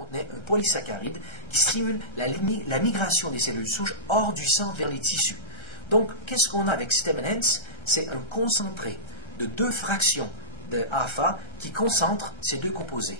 contenait un polysaccharide qui stimule la migration des cellules souches hors du sang vers les tissus. Donc, qu'est-ce qu'on a avec Stem Enhance? C'est un concentré de 2 fractions de alpha qui concentre ces 2 composés,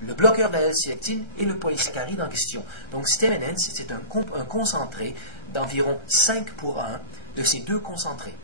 le bloqueur de la L-sélectine et le polysaccharide en question. Donc, Stem Enhance, c'est un concentré d'environ 5 pour 1 de ces 2 concentrés,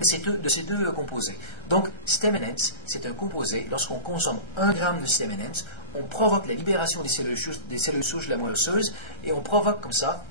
de ces deux composés. Donc, Stem Enhance, c'est un composé. Lorsqu'on consomme 1 g de Stem Enhance, on provoque la libération des cellules souches de la moelle osseuse et on provoque comme ça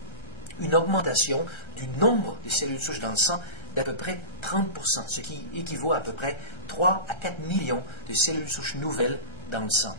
une augmentation du nombre de cellules souches dans le sang d'à peu près 30%, ce qui équivaut à peu près 3 à 4 millions de cellules souches nouvelles dans le sang.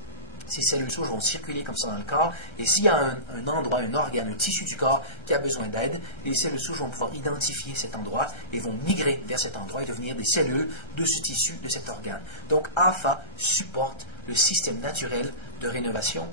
Ces cellules souches vont circuler comme ça dans le corps, et s'il y a un endroit, un organe, un tissu du corps qui a besoin d'aide, les cellules souches vont pouvoir identifier cet endroit et vont migrer vers cet endroit et devenir des cellules de ce tissu, de cet organe. Donc AFA supporte le système naturel de rénovation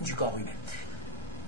du corps humain.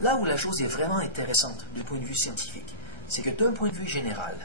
Là où la chose est vraiment intéressante du point de vue scientifique, c'est que d'un point de vue général,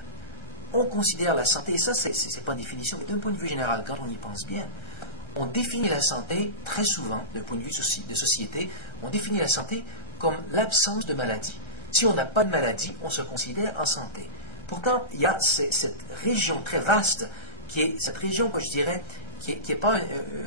on considère la santé, et ça c'est pas une définition, mais d'un point de vue général, quand on y pense bien, on définit la santé très souvent, d'un point de vue de société, on définit la santé comme l'absence de maladie. Si on n'a pas de maladie, on se considère en santé. Pourtant, il y a cette région très vaste, qui est cette région que je dirais, qui n'est pas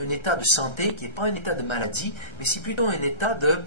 un état de santé, qui n'est pas un état de maladie, mais c'est plutôt un état de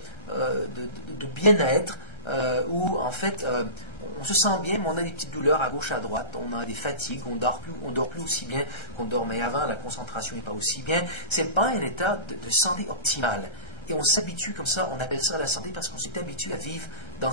bien-être, où en fait, on se sent bien, mais on a des petites douleurs à gauche, à droite, on a des fatigues, on dort plus aussi bien qu'on dormait avant, la concentration n'est pas aussi bien. Ce n'est pas un état de santé optimale. Et on s'habitue comme ça, on appelle ça la santé parce qu'on s'est habitué à vivre dans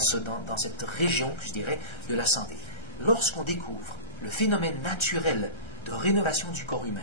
cette région, je dirais, de la santé. Lorsqu'on découvre le phénomène naturel de rénovation du corps humain,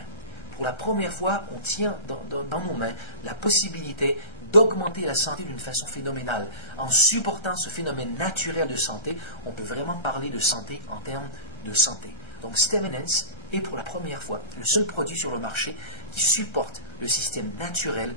pour la première fois, on tient dans nos mains la possibilité d'augmenter la santé d'une façon phénoménale. En supportant ce phénomène naturel de santé, on peut vraiment parler de santé en termes de santé. Donc Stem Enhance est pour la première fois le seul produit sur le marché qui supporte le système naturel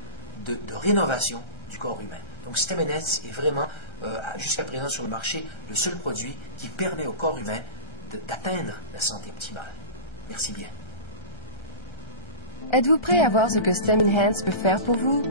de rénovation du corps humain. Donc Stem Enhance est vraiment, jusqu'à présent sur le marché, le seul produit qui permet au corps humain d'atteindre la santé optimale. Merci bien. Êtes-vous prêt à voir ce que Stem Enhance peut faire pour vous?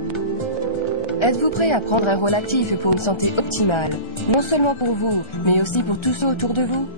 Êtes-vous prêt à prendre un rôle actif pour une santé optimale, non seulement pour vous, mais aussi pour tous ceux autour de vous?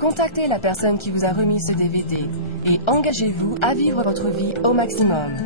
Contactez la personne qui vous a remis ce DVD et engagez-vous à vivre votre vie au maximum.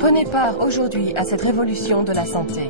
Prenez part aujourd'hui à cette révolution de la santé.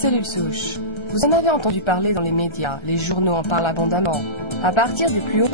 Cellules souches. Vous en avez entendu parler dans les médias, les journaux en parlent abondamment. À partir du plus haut